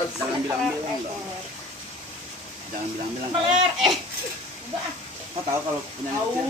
Jangan bilang-bilang dong. Jangan bilang-bilang. Peler, udah. Kau tahu kalau punya anak kecil?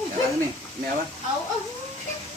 Sekarang ini apa?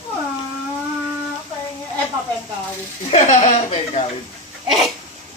Wah, pengen kawin. Pengen kawin.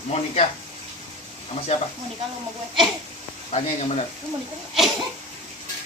Mau nikah? Sama siapa? Mau nikah lu sama gue. Tanya yang benar. Lu mau nikah?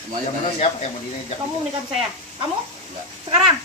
Semuanya Yang benar tanya. siapa yang mau diajak? Kamu mau nikah sama saya? Kamu? Enggak. Sekarang?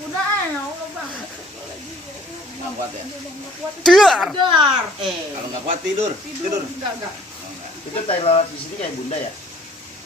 Udah, ya Allah bang. Nggak kuat ya? Nggak kuat. Dar. Dar. Kalau nggak kuat tidur. Tidur. Enggak. Oh, enggak. Itu Taylor di sini kayak bunda ya?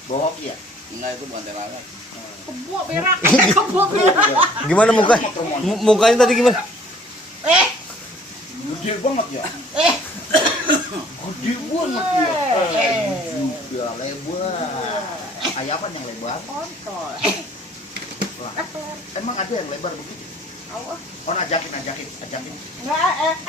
Bawa hoki ya? Enggak, itu bukan telaga. Kebo berak. Kebo berak. Gimana muka? Mukanya tadi gimana? Gede banget ya? Gede banget ya? Juga lebar. Ayapan yang lebar? Kontol. Lah, emang ada yang lebar begitu? Allah. Oh, ajakin. Enggak,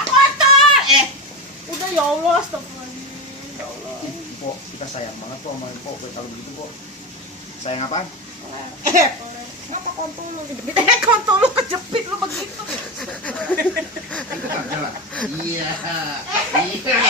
kontol. Udah ya Allah, astagfirullahaladzim. Ya Allah. Po, kita sayang banget po sama Po. Kalau begitu po, sayang apaan? Kenapa kontol lu? Kontol lu kejepit lu begitu. Itu kan jalan. Iya,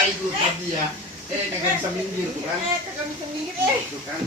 itu tadi ya. Nggak bisa minggir tuh kan? Kagak bisa minggir. Tuh kan?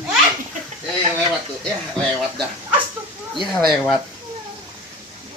Lewat tuh. Ya, lewat dah. Astagfirullah. Ya, lewat.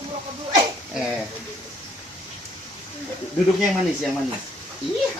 Merokok dulu. Duduknya yang manis. Iya.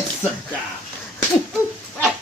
Sedap.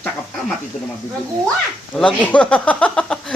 Cakep amat itu nama duduknya. Gua.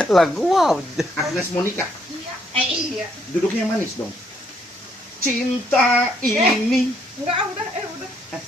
Lagu wow. Agnes Monica. Iya. Iya. Duduknya yang manis dong. Cinta ini. Enggak, udah.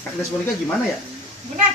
Agnes Monica gimana ya? Benar.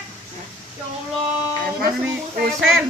Ya Allah. Emang nih, Usen.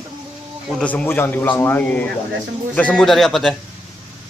Udah sembuh jangan diulang lagi. Udah sembuh. Udah sembuh dari apa teh?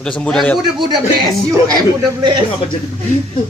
Udah sembuh dari apa? Buddha bless you. Buddha bless. Kenapa jadi begitu?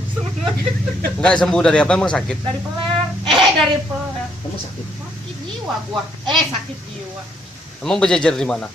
Enggak sembuh dari apa emang sakit? Dari peler. Dari peler. Kamu sakit? Sakit jiwa gua. Sakit jiwa. Emang berjajar di mana?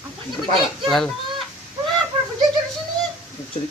Apanya Di kepala. berjajar? Peler berjajar di sini.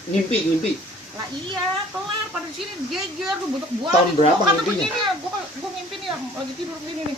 Ngimpi. Lah iya, kelar pada di sini jejer tuh bentuk buah. Tahun berapa Kata ngimpinya? begini ya, gua ngimpi nih lagi tidur begini nih.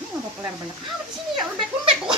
Ini ngapa kelar banyak amat di sini ya? Lembek gua.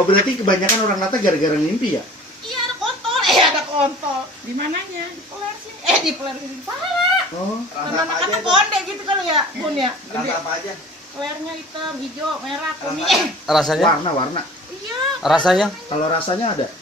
Oh, berarti kebanyakan orang Nata gara-gara ngimpi ya? Iya ada kontol, ada kontol. Di mananya? Di peler sini. Di peler sini. Parah. Oh. Karena kata konde gitu kali ya, Bun ya. Gede. Rasa apa aja? Pelernya hitam, hijau, merah, kuning. Rasanya? Warna. Iya, Rasanya? Kalau rasanya ada.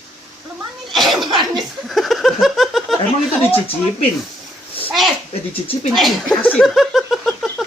manis. Manis. Emang itu dicicipin? Dicicipin sih, asin.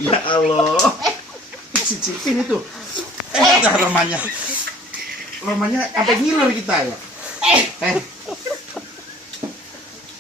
Ya Allah. Dicicipin itu. Dah romanya. Romanya sampai ngiler kita ya.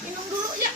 Minum dulu ya.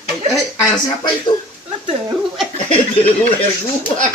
Air siapa itu? Leteru. Aduh, air gua.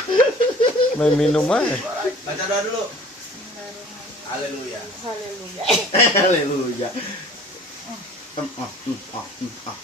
Main minum aja. Baca doa dulu. Haleluya. Haleluya. Haleluya.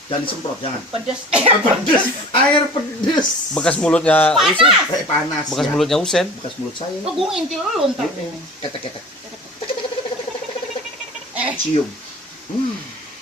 Jangan disemprot, jangan. Pedas. Pedes, air pedes. Bekas mulutnya Usen. Panas. Bekas ya. mulutnya Usen. Bekas mulut saya. Lo gue ngintil lu ntar. Ketek. Cium.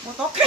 Botoke.